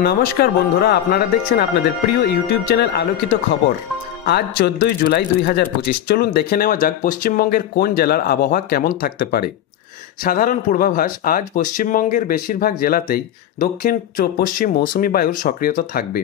নমস্কার বন্ধুরা, আপনারা দেখছেন আপনাদের প্রিয় ইউটিউব চ্যানেল আলোকিত খবর। আজ 14ই জুলাই 2025। চলুন দেখে নেওয়া যাক পশ্চিমবঙ্গের কোন জেলার আবহাওয়া কেমন থাকতে পারে। সাধারণ পূর্বাভাস, আজ পশ্চিমবঙ্গের বেশিরভাগ জেলাতেই দক্ষিণ পশ্চিম মৌসুমি বায়ুর সক্রিয়তা থাকবে।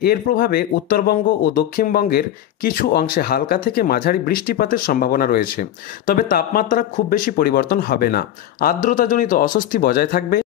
এর প্রভাবে উত্তরবঙ্গ ও দক্ষিণবঙ্গের কিছু অংশে হালকা থেকে মাঝারি বৃষ্টিপাতের সম্ভাবনা রয়েছে, তবে তাপমাত্রা খুব বেশি পরিবর্তন হবে না। আর্দ্রতাজনিত অস্বস্তি বজায় থাকবে।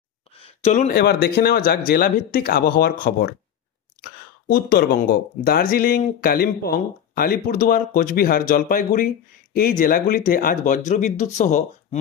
চলুন এবার দেখে নেওয়া যাক জেলাভিত্তিক আবহাওয়ার খবর। উত্তরবঙ্গ, দার্জিলিং, কালিম্পং, আলিপুরদুয়ার, কোচবিহার, জলপাইগুড়ি এই জেলাগুলিতে আজ বজ্রবিদ্যুৎ সহ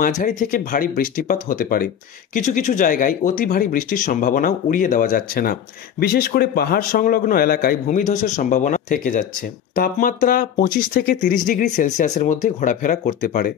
মাঝারি থেকে ভারী বৃষ্টিপাত হতে পারে। কিছু কিছু জায়গায় অতি ভারী বৃষ্টির সম্ভাবনাও উড়িয়ে দেওয়া যাচ্ছে না। বিশেষ করে পাহাড় সংলগ্ন এলাকায় ভূমিধসের সম্ভাবনা থেকে যাচ্ছে। তাপমাত্রা 25 থেকে 30 ডিগ্রি সেলসিয়াসের মধ্যে ঘোরাফেরা করতে পারে।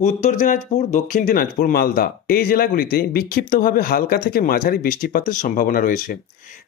উত্তর দিনাজপুর, দক্ষিণ দিনাজপুর, মালদা এই জেলাগুলিতে বিক্ষিপ্তভাবে হালকা থেকে মাঝারি বৃষ্টিপাতের সম্ভাবনা রয়েছে।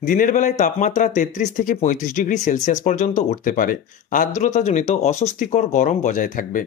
দিনের বেলায় তাপমাত্রা 33 থেকে 35 ডিগ্রি সেলসিয়াস পর্যন্ত উঠতে পারে। আর্দ্রতাজনিত অস্বস্তিকর গরম বজায় থাকবে।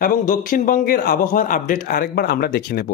এবং দক্ষিণবঙ্গের আবহাওয়ার আপডেট আরেকবার আমরা দেখে নেব।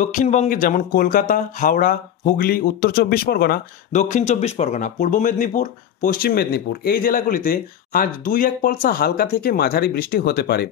দক্ষিণবঙ্গে যেমন কলকাতা, হাওড়া, হুগলি, উত্তর 24 পরগনা, দক্ষিণ 24 পরগনা, পূর্ব মেদিনীপুর, পশ্চিম মেদিনীপুর এই জেলাগুলিতে আজ 2-1 পলসা হালকা থেকে মাঝারি বৃষ্টি হতে পারে।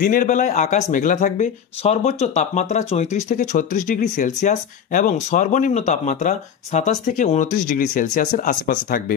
দিনের বেলায় আকাশ মেঘলা থাকবে। সর্বোচ্চ তাপমাত্রা 34 থেকে 36 ডিগ্রি সেলসিয়াস এবং সর্বনিম্ন তাপমাত্রা 27 থেকে 29 ডিগ্রি সেলসিয়াসের আশেপাশে থাকবে।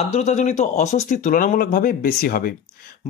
আর্দ্রতাজনিত অস্বস্তি তুলনামূলকভাবে বেশি হবে।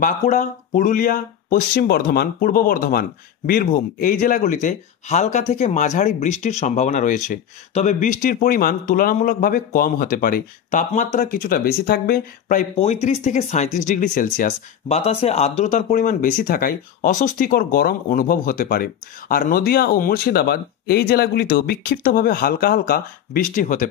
বাঁকুড়া, পুরুলিয়া, পশ্চিম বর্ধমান, পূর্ব বর্ধমান, বীরভূম এই জেলাগুলিতে হালকা থেকে মাঝারি বৃষ্টির সম্ভাবনা রয়েছে, তবে বৃষ্টির পরিমাণ তুলনামূলকভাবে কম হতে পারে। তাপমাত্রা কিছুটা বেশি থাকবে, প্রায় 35 থেকে 37 ডিগ্রি সেলসিয়াস। বাতাসে আর্দ্রতার পরিমাণ বেশি থাকায় অস্বস্তিকর গরম অনুভব হতে পারে। আর নদিয়া ও মুর্শিদাবাদ এই জেলাগুলিতেও বিক্ষিপ্তভাবে হালকা হালকা বৃষ্টি হতে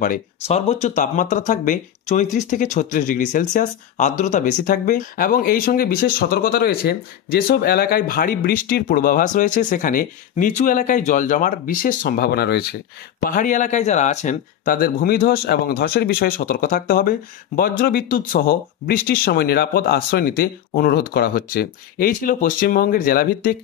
পারে। সর্বোচ্চ তাপমাত্রা থাকবে 34 থেকে 36 ডিগ্রি সেলসিয়াস। আর্দ্রতা বেশি থাকবে এবং এই সঙ্গে বিশেষ সতর্কতা রয়েছে, যেসব এলাকায় ভারী বৃষ্টির পূর্বাভাস রয়েছে সেখানে নিচু এলাকায় জল জমার বিশেষ সম্ভাবনা রয়েছে। পাহাড়ি এলাকায় যারা আছেন তাদের ভূমিধস এবং ধসের বিষয়ে সতর্ক থাকতে হবে। বজ্রবিদ্যুৎ সহ বৃষ্টির সময় নিরাপদ আশ্রয় নিতে অনুরোধ করা হচ্ছে। এই ছিল পশ্চিমবঙ্গের জেলাভিত্তিক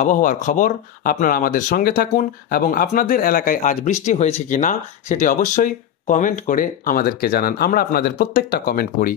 আবহাওয়ার খবর। আপনারা আমাদের সঙ্গে থাকুন এবং আপনাদের এলাকায় আজ বৃষ্টি হয়েছে কি না সেটি অবশ্যই কমেন্ট করে আমাদেরকে জানান। আমরা আপনাদের প্রত্যেকটা কমেন্ট পড়ি।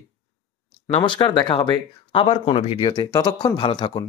নমস্কার, দেখা হবে আবার কোনো ভিডিওতে। ততক্ষণ ভালো থাকুন।